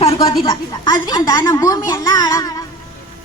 ಕರ್ಗೋದಿಲ್ಲ, ಅದರಿಂದ ನಮ್ಮ ಭೂಮಿ ಎಲ್ಲ ಹಾಳಾಗ.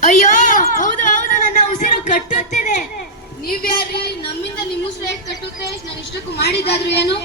ಅಯ್ಯೋ ಹೌದು ಹೌದು, ನನ್ನ ಉಸಿರು ಕಟ್ಟುತ್ತಿದೆ. ನೀವ್ಯಾರಿ? ನಮ್ಮಿಂದ ನಿಮ್ಮ ಉಸಿರು ಹೇಗೆ ಕಟ್ಟುತ್ತೆ? ನಾನು ಇಷ್ಟಕ್ಕೂ ಮಾಡಿದ್ದಾದ್ರು ಏನು?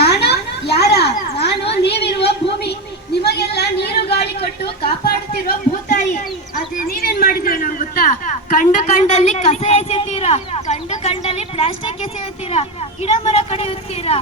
ನಾನು ಯಾರ? ನಾನು ನೀವಿರುವ ಭೂಮಿ, ನಿಮಗೆಲ್ಲ ನೀರು ಗಾಳಿ ಕೊಟ್ಟು ಕಾಪಾಡುತ್ತಿರುವ ಭೂತಾಯಿ. ಆದ್ರೆ ನೀವೇನ್ ಮಾಡಿದ್ರೆ ನಂಗೆ ಗೊತ್ತಾ? ಕಂಡು ಕಂಡಲ್ಲಿ ಕಸ ಎಸೆಯುತ್ತೀರಾ, ಕಂಡು ಕಂಡಲ್ಲಿ ಪ್ಲಾಸ್ಟಿಕ್ ಎಸೆಯುತ್ತೀರಾ, ಗಿಡ ಮರ ಕಡಿಯುತ್ತೀರಾ,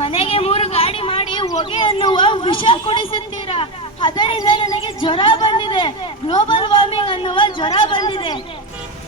ಮನೆಗೆ 3 ಗಾಡಿ ಮಾಡಿ ಹೊಗೆ ಅನ್ನುವ ವಿಷ ಕುಡಿಸುತ್ತೀರಾ. ಅದರಿಂದ ನನಗೆ ಜ್ವರ ಬಂದಿದೆ, ಗ್ಲೋಬಲ್ ವಾರ್ಮಿಂಗ್ ಅನ್ನುವ ಜ್ವರ ಬಂದಿದೆ.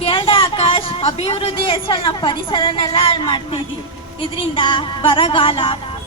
ಕೇಳ್ದ ಆಕಾಶ್, ಅಭಿವೃದ್ಧಿ ಹೆಸರನ್ನ ಪರಿಸರನೆಲ್ಲ ಹಾಳು ಮಾಡ್ತಿದ್ವಿ. ಇದರಿಂದ ಬರಗಾಲ,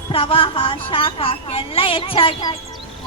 ಪ್ರವಾಹ, ಶಾಖ ಎಲ್ಲ ಹೆಚ್ಚಾಗಿ.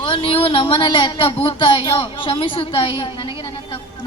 ಓ, ನೀವು ನಮ್ಮನೆಲ್ಲ ಎತ್ತ ಭೂತಾಯಿಯೋ? ಕ್ಷಮಿಸು ತಾಯಿ,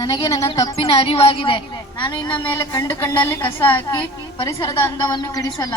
ನನಗೆ ನನ್ನ ತಪ್ಪಿನ ಅರಿವಾಗಿದೆ. ನಾನು ಇನ್ನ ಮೇಲೆ ಕಂಡು ಕಂಡಲ್ಲಿ ಕಸ ಹಾಕಿ ಪರಿಸರದ ಅಂದವನ್ನು ಕೆಡಿಸಲ್ಲ.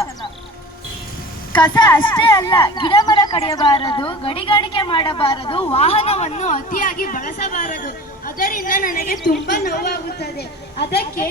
ಕಸ ಅಷ್ಟೇ ಅಲ್ಲ, ಗಿಡ ಮರ ಕಡಿಯಬಾರದು, ಗಡಿಗಾರಿಕೆ ಮಾಡಬಾರದು, ವಾಹನವನ್ನು ಅತಿಯಾಗಿ ಬಳಸಬಾರದು. ಅದರಿಂದ ನನಗೆ ತುಂಬಾ ನೋವಾಗುತ್ತದೆ. ಅದಕ್ಕೆ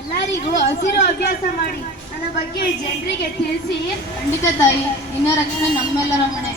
ಎಲ್ಲರಿಗೂ ಹಸಿರು ಅಭ್ಯಾಸ ಮಾಡಿ ನನ್ನ ಬಗ್ಗೆ ಜನರಿಗೆ ತಿಳಿಸಿ. ಖಂಡಿತ ತಾಯಿ, ನಿನ್ನ ರಕ್ಷಣೆ ನಮ್ಮೆಲ್ಲರ ಹೊಣೆ.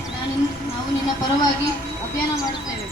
ನಾವು ನಿನ್ನ ಪರವಾಗಿ ಅಭಿಯಾನ ಮಾಡುತ್ತೇವೆ.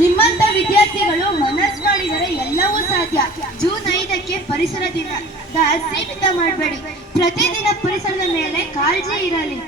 ನಿಮ್ಮಂತ ವಿದ್ಯಾರ್ಥಿಗಳು ಮನಸ್ಸು ಮಾಡಿದರೆ ಎಲ್ಲವೂ ಸಾಧ್ಯ. ಜೂನ್ 5ಕ್ಕೆ ಪರಿಸರ ದಿನದ ಸೀಮಿತ ಮಾಡಬೇಡಿ. ಪ್ರತಿದಿನ ಪರಿಸರದ ಮೇಲೆ ಕಾಳಜಿ ಇರಲಿ.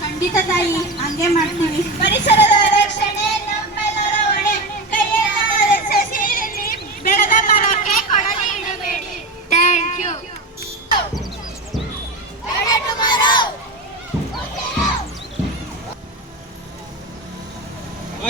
ಖಂಡಿತ ತಾಯಿ, ಹಂಗೆ ಮಾಡ್ತೀವಿ. ಪರಿಸರದ ರಕ್ಷಣೆ ನಮ್ಮೆಲ್ಲರ ಹೊಣೆ. ಕೈಯೆಲ್ಲ ಸಸಿಯಲ್ಲಿ ಬೆಳೆದ ಮರಕ್ಕೆ ಕೊಡಲಿ ಇಡಬೇಡಿ. Thank you.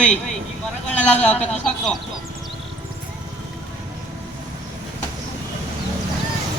ಈ ಮರಗಳೆಲ್ಲ ಕತ್ತರಿಸಾಕ್ರು.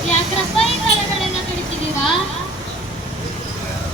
ಯಾಕ್ರಪ್ಪ ಈ ಮರಗಳೆಲ್ಲ ಕಡಿತಿದೀವಾ?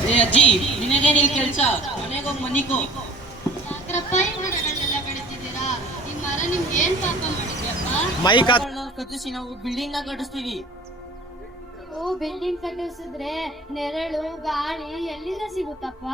ಏ ಅಜ್ಜಿ, ನಿನಗೇನಿಲ್ಲ ಕೆಲಸ? ಮನೆಗೋ ಮನಿಗೋ. ಯಾಕ್ರಪ್ಪ ಈ ಮರಗಳೆಲ್ಲ ಕಡಿತಿದ್ದೀರಾ? ಈ ಮರ ನಿಮ್ಗೆ ಏನ್ ಪಾಪ ಮಾಡಿದ್ರಪ್ಪ? ಕತ್ತಿಸಿ ನಾವು ಬಿಲ್ಡಿಂಗ್ ನ ಕಟ್ಟಿಸ್ತೀವಿ. ಬಿಲ್ಡಿಂಗ್ ಕಟ್ಟಿಸಿದ್ರೆ ನೆರಳು ಗಾಳಿ ಎಲ್ಲಿಂದ ಸಿಗುತ್ತಪ್ಪ?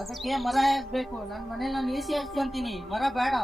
ಅದಕ್ಕೆ ಮರ ಬೇಕು. ನನ್ನ ಮನೇಲಿ ನಾನು ಎಸಿ ಹಾಕ್ಸ್ಕೊಂತೀನಿ, ಮರ ಬೇಡ.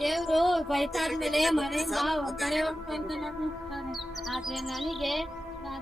ದೇವ್ರು ಬೈತಾದ್ಮೇಲೆ ಮನೆಯಿಂದ ಹೊರಗಡೆ ಹೋಗ್ತಂತ ನೋಡ್ತಾರೆ. ಆದ್ರೆ ನನಗೆ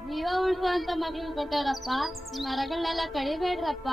ಜೀವ ಉಳಿಸುವಂತ ಮಗಳು ಕೊಟ್ಟಾರಪ್ಪ. ಈ ಮರಗಳನ್ನೆಲ್ಲ ಕಡಿಬೇಡ್ರಪ್ಪ.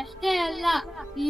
ಅಷ್ಟೇ ಅಲ್ಲ, ಈ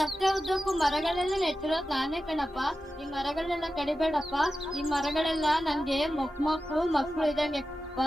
ರಸ್ತೆ ಉದ್ದಕ್ಕೂ ಮರಗಳೆಲ್ಲ ನೆಟ್ಟಿರೋದು ನಾನೇ ಕಣಪ್ಪ. ಈ ಮರಗಳನ್ನೆಲ್ಲ ಕಡಿಬೇಡಪ್ಪ. ಈ ಮರಗಳೆಲ್ಲ ನನ್ಗೆ ಮಕ್ಕಳು ಇದಂಗೆಪ್ಪ.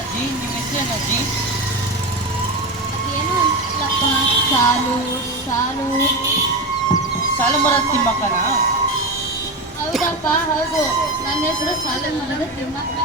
ಅಜ್ಜಿ, ನಿಮ್ಮ ಹೆಸರೇನು ಅಜ್ಜಿ? ಅದೇನು ಅಲ್ಲಪ್ಪ, ಸಾಲು ಸಾಲು ಸಾಲು ಮರದ ತಿಮ್ಮಕ್ಕನ? ಹೌದಪ್ಪ, ಹೌದು. ನನ್ನ ಹೆಸರು ಸಾಲು ಮರದ ತಿಮ್ಮಕ್ಕನೇ.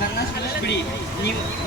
ನನ್ನ ಬಿಡಿ,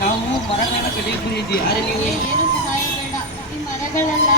ನಾವು ಮರಗಳನ್ನ ಕಡಿಯಕ್ಕೆ ಬಂದಿದ್ವಿ. ಆದರೆ ನೀವು ಏನು ಸಹಾಯ ಬೇಡ. ಈ ಮರಗಳೆಲ್ಲ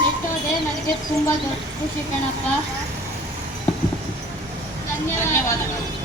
ನೆಟ್ಟೋದೆ ನನಗೆ ತುಂಬಾ ದೊಡ್ಡ ಖುಷಿ ಕಣಪ್ಪ. ಧನ್ಯವಾದಗಳು.